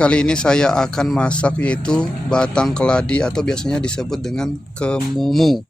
kali ini saya akan masak yaitu batang keladi atau biasanya disebut dengan kemumu.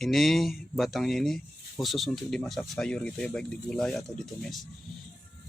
Ini batangnya ini khusus untuk dimasak sayur gitu ya, baik digulai atau ditumis.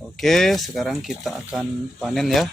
Oke, sekarang kita akan panen ya.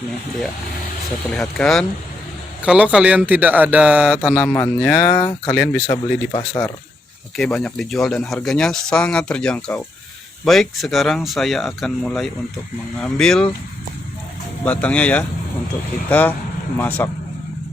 Nih dia, saya perlihatkan. Kalau kalian tidak ada tanamannya, kalian bisa beli di pasar. Oke, banyak dijual dan harganya sangat terjangkau. Baik, sekarang saya akan mulai untuk mengambil batangnya ya untuk kita masak.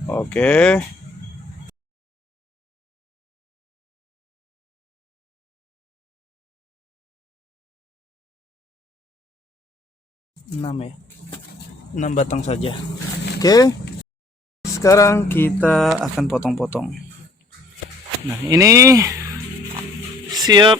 Oke. Enam ya. 6 batang saja. Oke. Sekarang kita akan potong-potong. Nah, ini siap,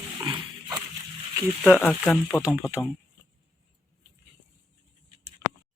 kita akan potong-potong.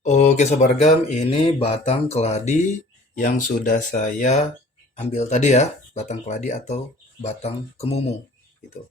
Oke, Sabargam, ini batang keladi yang sudah saya ambil tadi ya, batang keladi atau batang kemumu gitu.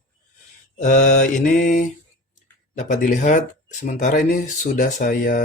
Ini dapat dilihat sementara ini sudah saya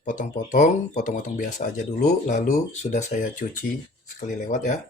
potong-potong biasa aja dulu, lalu sudah saya cuci sekali lewat ya.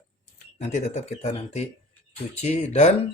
Nanti tetap kita nanti cuci dan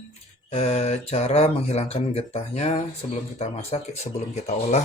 cara menghilangkan getahnya sebelum kita masak, sebelum kita olah,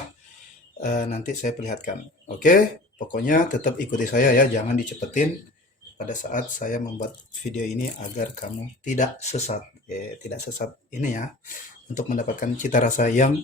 nanti saya perlihatkan. Oke, pokoknya tetap ikuti saya ya, jangan dicepetin pada saat saya membuat video ini agar kamu tidak sesat. Tidak sesat ini ya, untuk mendapatkan cita rasa yang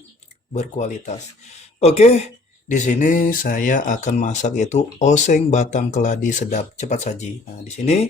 berkualitas. Oke, di sini saya akan masak yaitu oseng batang keladi sedap cepat saji. Nah, di sini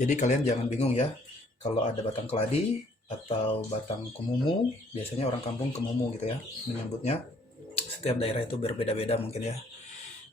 jadi kalian jangan bingung ya. Kalau ada batang keladi atau batang kemumu, biasanya orang kampung kemumu gitu ya menyebutnya. Setiap daerah itu berbeda-beda mungkin ya.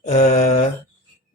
Eh,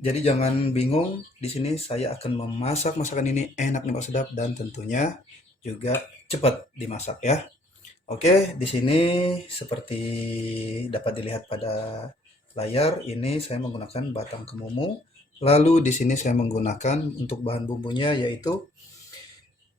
jadi jangan bingung. Di sini saya akan memasak masakan ini enak, nikmat, sedap dan tentunya juga cepat dimasak ya. Oke, di sini seperti dapat dilihat pada layar, ini saya menggunakan batang kemumu. Lalu di sini saya menggunakan untuk bahan bumbunya yaitu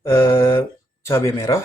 eh, cabai merah.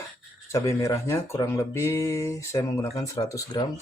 Cabai merahnya kurang lebih saya menggunakan 100 gram.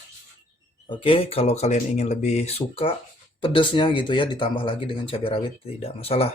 Oke, kalau kalian ingin lebih suka pedesnya gitu ya, ditambah lagi dengan cabai rawit tidak masalah.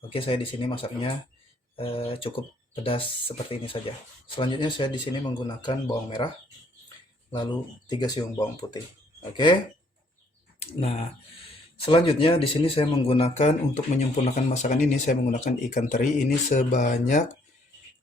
Oke, saya di sini masaknya cukup pedas seperti ini saja. Selanjutnya saya di sini menggunakan bawang merah, lalu 3 siung bawang putih. Oke. Nah, selanjutnya di sini saya menggunakan untuk menyempurnakan masakan ini saya menggunakan ikan teri ini sebanyak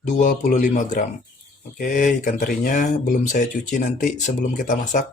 25 gram. Oke, ikan terinya belum saya cuci, nanti sebelum kita masak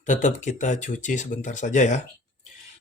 tetap kita cuci sebentar saja ya.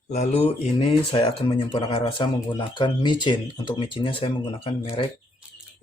Lalu ini saya akan menyempurnakan rasa menggunakan micin. Untuk micinnya saya menggunakan merek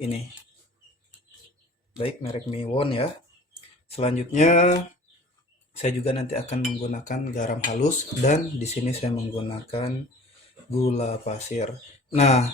ini. Baik, merek Miwon ya. Selanjutnya saya juga nanti akan menggunakan garam halus dan di sini saya menggunakan gula pasir. Nah,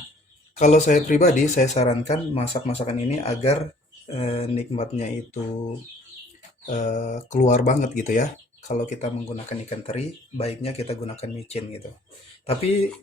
kalau saya pribadi saya sarankan masak masakan ini agar nikmatnya itu keluar banget gitu ya. Kalau kita menggunakan ikan teri, baiknya kita gunakan micin gitu. Tapi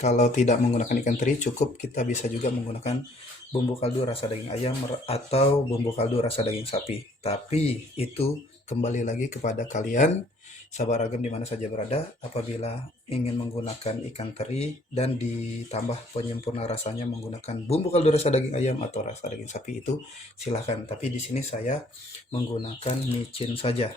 kalau tidak menggunakan ikan teri, cukup kita bisa juga menggunakan bumbu kaldu rasa daging ayam atau bumbu kaldu rasa daging sapi. Tapi itu kembali lagi kepada kalian, sahabat ragam di mana saja berada. Apabila ingin menggunakan ikan teri dan ditambah penyempurna rasanya menggunakan bumbu kaldu rasa daging ayam atau rasa daging sapi itu silahkan. Tapi di sini saya menggunakan micin saja.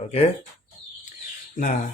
Oke. Nah,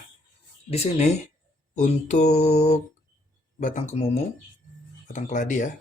di sini untuk batang kemumu, batang keladi ya.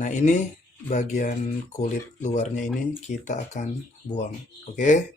Nah, ini bagian kulit luarnya ini kita akan buang. Oke.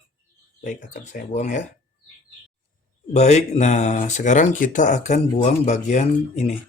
Baik, akan saya buang ya. Baik, nah sekarang kita akan buang bagian ini,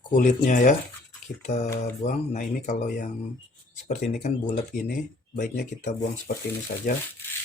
kulitnya ya. Kita buang. Nah, ini kalau yang seperti ini kan bulat gini, baiknya kita buang seperti ini saja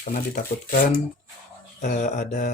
karena ditakutkan ada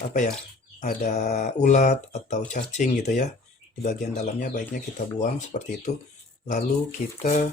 apa ya? Ada ulat atau cacing gitu ya di bagian dalamnya, baiknya kita buang seperti itu. Lalu kita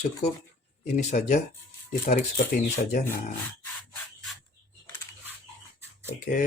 cukup ini saja, ditarik seperti ini saja. Nah, oke,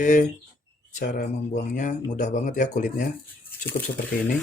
cara membuangnya mudah banget ya, kulitnya cukup seperti ini.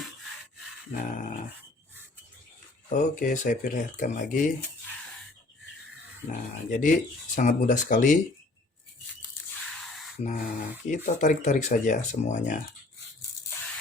Nah, oke, saya perlihatkan lagi. Nah, jadi sangat mudah sekali. Nah, kita tarik-tarik saja semuanya.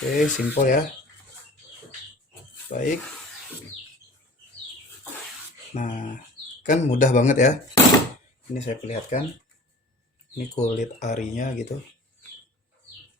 Oke, simpel ya. Baik. Nah, kan mudah banget ya. Ini saya perlihatkan. Ini kulit arinya gitu.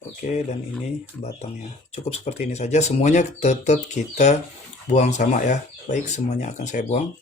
Oke, dan ini batangnya. Cukup seperti ini saja. Semuanya tetap kita buang sama ya. Baik, semuanya akan saya buang.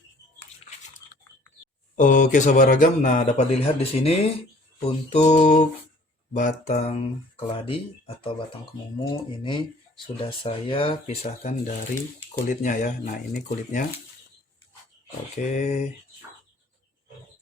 Oke, sobat ragam. Nah, dapat dilihat di sini untuk batang keladi atau batang kemumu ini sudah saya pisahkan dari kulitnya ya. Nah, ini kulitnya. Oke,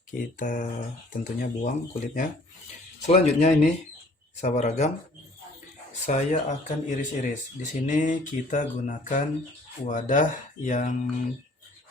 kita tentunya buang kulitnya. Selanjutnya ini sahabat ragam, saya akan iris-iris. Di sini kita gunakan wadah yang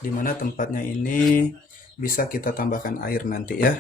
dimana tempatnya ini bisa kita tambahkan air nanti ya.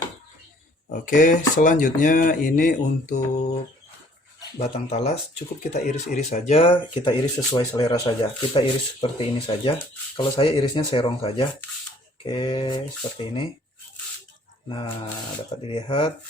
Oke, selanjutnya ini untuk batang talas cukup kita iris-iris saja, kita iris sesuai selera saja. Kita iris seperti ini saja. Kalau saya irisnya serong saja. Oke, seperti ini. Nah, dapat dilihat.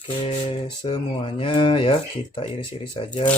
Oke, semuanya ya kita iris-iris saja.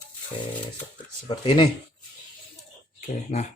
Oke, seperti ini. Oke, nah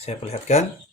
saya perlihatkan.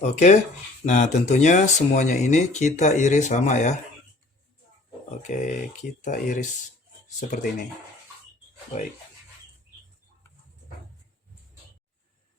Oke, nah tentunya semuanya ini kita iris sama ya. Oke, kita iris seperti ini. Baik.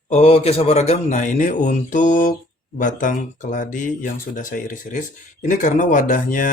Oke, sahabat ragam. Nah, ini untuk batang keladi yang sudah saya iris-iris. Ini karena wadahnya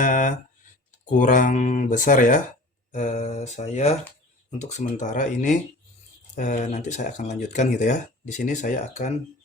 kurang besar ya. Saya untuk sementara ini nanti saya akan lanjutkan gitu ya. Di sini saya akan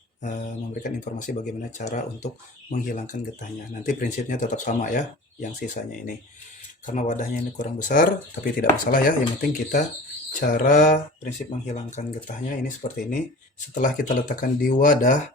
memberikan informasi bagaimana cara untuk menghilangkan getahnya. Nanti prinsipnya tetap sama ya, yang sisanya ini. Karena wadahnya ini kurang besar, tapi tidak masalah ya. Yang penting kita cara prinsip menghilangkan getahnya ini seperti ini. Setelah kita letakkan di wadah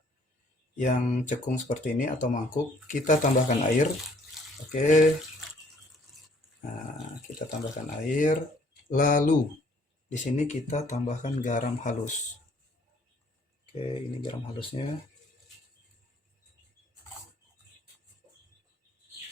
yang cekung seperti ini atau mangkuk, kita tambahkan air. Oke. Nah, kita tambahkan air. Lalu di sini kita tambahkan garam halus. Oke, ini garam halusnya.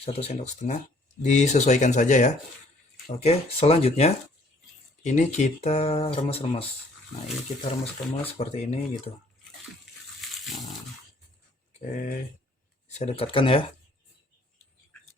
1,5 sendok. Disesuaikan saja ya. Oke, selanjutnya ini kita remes-remes. Nah, ini kita remes-remes seperti ini gitu. Nah, oke, saya dekatkan ya.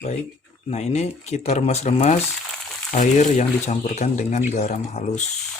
Baik. Nah, ini kita remas-remas air yang dicampurkan dengan garam halus.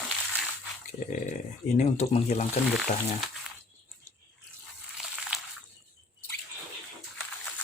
Oke, ini untuk menghilangkan getahnya.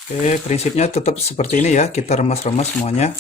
Oke, prinsipnya tetap seperti ini ya, kita remas-remas semuanya.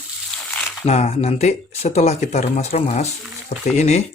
Nah, nanti setelah kita remas-remas seperti ini,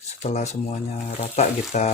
setelah semuanya rata kita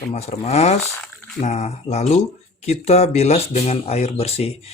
remas-remas. Nah, lalu kita bilas dengan air bersih.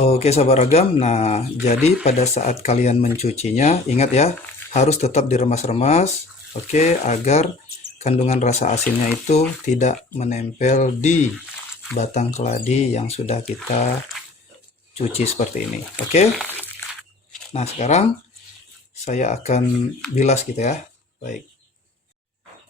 Oke, sahabat ragam. Nah, jadi pada saat kalian mencucinya, ingat ya, harus tetap diremas-remas, oke, agar kandungan rasa asinnya itu tidak menempel di batang keladi yang sudah kita cuci seperti ini. Oke. Nah, sekarang saya akan bilas gitu ya. Baik.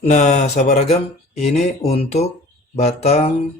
Nah, sahabat ragam, ini untuk batang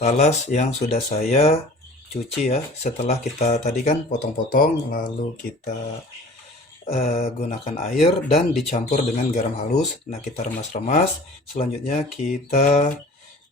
talas yang sudah saya cuci ya. Setelah kita tadi kan potong-potong, lalu kita gunakan air dan dicampur dengan garam halus. Nah, kita remas-remas. Selanjutnya kita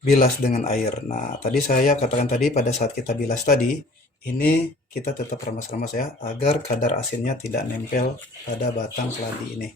bilas dengan air. Nah, tadi saya katakan tadi pada saat kita bilas tadi, ini kita tetap remas-remas ya, agar kadar asinnya tidak nempel pada batang keladi ini.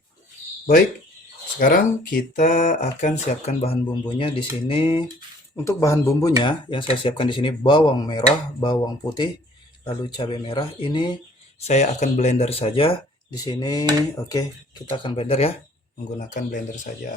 Baik, sekarang kita akan siapkan bahan bumbunya di sini. Untuk bahan bumbunya yang saya siapkan di sini bawang merah, bawang putih, lalu cabai merah. Ini saya akan blender saja di sini. Oke, kita akan blender ya, menggunakan blender saja.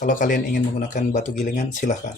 Kalau kalian ingin menggunakan batu gilingan, silahkan.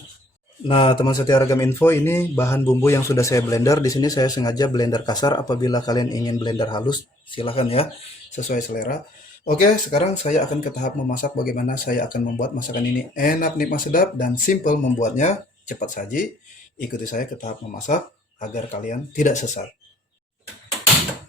Nah, teman setia ragam info, ini bahan bumbu yang sudah saya blender. Di sini saya sengaja blender kasar. Apabila kalian ingin blender halus, silahkan ya, sesuai selera. Oke, sekarang saya akan ke tahap memasak. Bagaimana saya akan membuat masakan ini enak, nikmat, sedap, dan simple membuatnya, cepat saji. Ikuti saya ke tahap memasak agar kalian tidak sesat.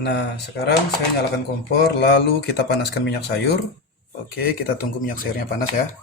Nah, sekarang saya nyalakan kompor, lalu kita panaskan minyak sayur. Oke, kita tunggu minyak sayurnya panas ya.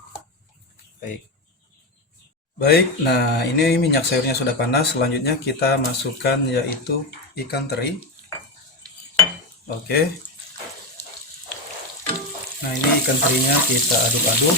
Baik. Baik, nah ini minyak sayurnya sudah panas. Selanjutnya kita masukkan yaitu ikan teri. Oke. Nah, ini ikan terinya kita aduk-aduk.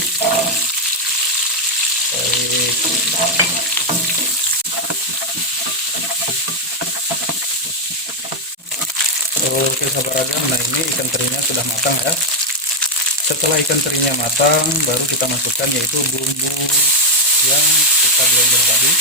Baik. Oke sahabat ragam, nah ini ikan terinya sudah matang ya. Setelah ikan terinya matang, baru kita masukkan yaitu bumbu yang kita blender tadi.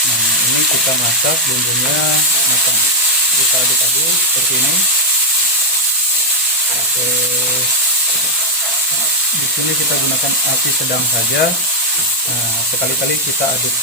Nah, ini kita masak bumbunya matang. Kita aduk-aduk seperti ini. Oke. Di sini kita gunakan api sedang saja. Nah, sekali-kali kita aduk.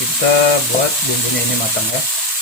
Kita buat bumbunya ini matang ya.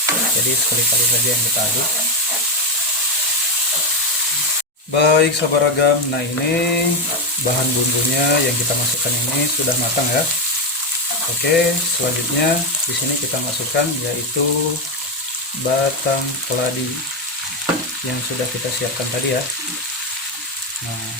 Jadi sekali-kali saja yang kita aduk. Baik sahabat ragam, nah ini bahan bumbunya yang kita masukkan ini sudah matang ya. Oke, selanjutnya di sini kita masukkan yaitu batang keladi yang sudah kita siapkan tadi ya. Nah,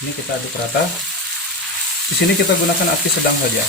ini kita aduk rata. Di sini kita gunakan api sedang saja.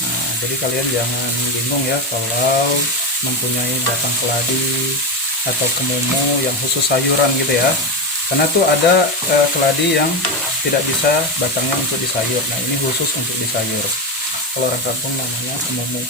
Nah, jadi kalian jangan bingung ya kalau mempunyai batang keladi atau kemumu yang khusus sayuran gitu ya. Karena tuh ada keladi yang tidak bisa batangnya untuk disayur. Nah, ini khusus untuk disayur. Kalau orang kampung namanya kemumu.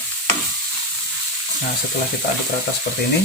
Nah, setelah kita aduk rata seperti ini,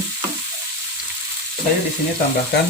saya di sini tambahkan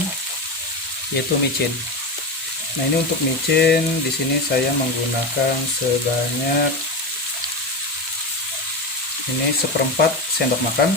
yaitu micin. Nah, ini untuk micin di sini saya menggunakan sebanyak ini 1/4 sendok makan.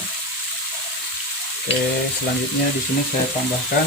Oke, selanjutnya di sini saya tambahkan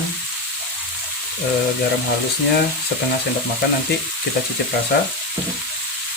garam halusnya 1/2 sendok makan, nanti kita cicip rasa.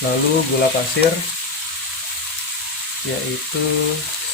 Lalu gula pasir yaitu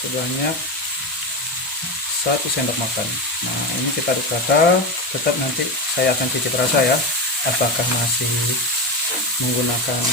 sebanyak 1 sendok makan. Nah, ini kita aduk rata. Tetap nanti saya akan cicip rasa ya, apakah masih menggunakan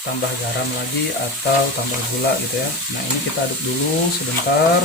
tambah garam lagi atau tambah gula gitu ya. Nah, ini kita aduk dulu sebentar.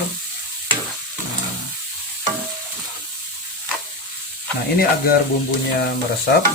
Nah, ini agar bumbunya meresap,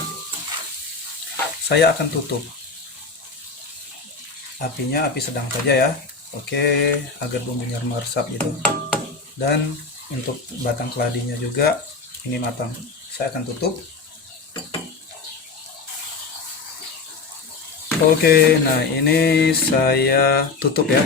saya akan tutup apinya, api sedang saja ya. Oke, agar bumbunya meresap gitu. Dan untuk batang keladinya juga ini matang, saya akan tutup. Oke, nah ini saya tutup ya.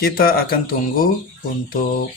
Kita akan tunggu untuk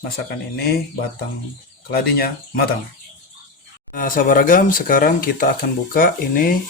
masakan ini batang keladinya matang. Nah, sahabat ragam, sekarang kita akan buka ini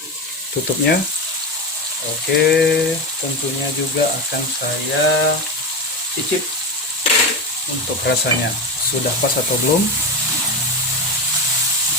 tutupnya. Oke, tentunya juga akan saya cicip untuk rasanya sudah pas atau belum.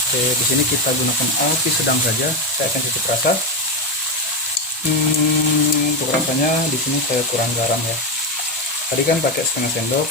Oke, di sini kita gunakan api sedang saja. Saya akan cicip rasa. Untuk rasanya di sini saya kurang garam ya. Tadi kan pakai 1/2 sendok,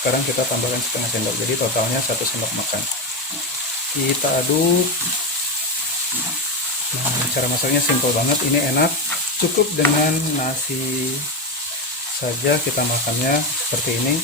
sekarang kita tambahkan 1/2 sendok. Jadi totalnya 1 sendok makan. Kita aduk. Nah, cara masaknya simple banget. Ini enak. Cukup dengan nasi saja kita makannya seperti ini.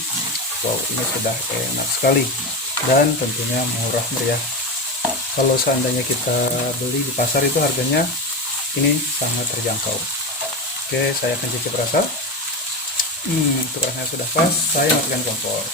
Wow, ini sudah enak sekali dan tentunya murah meriah. Kalau seandainya kita beli di pasar itu harganya ini sangat terjangkau. Oke, saya akan cicip rasa. Untuk rasanya sudah pas, saya matikan kompor.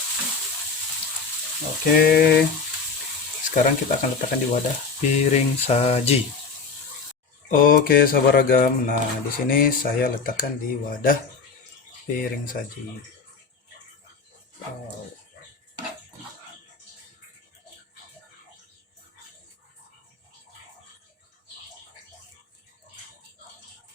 Oke, sekarang kita akan letakkan di wadah piring saji. Oke, sahabat ragam. Nah, di sini saya letakkan di wadah piring saji. Wow.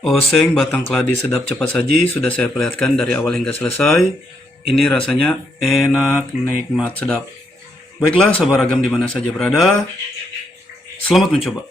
Oseng batang keladi sedap cepat saji sudah saya perlihatkan dari awal hingga selesai. Ini rasanya enak, nikmat, sedap. Baiklah, sahabat ragam dimana saja berada, selamat mencoba.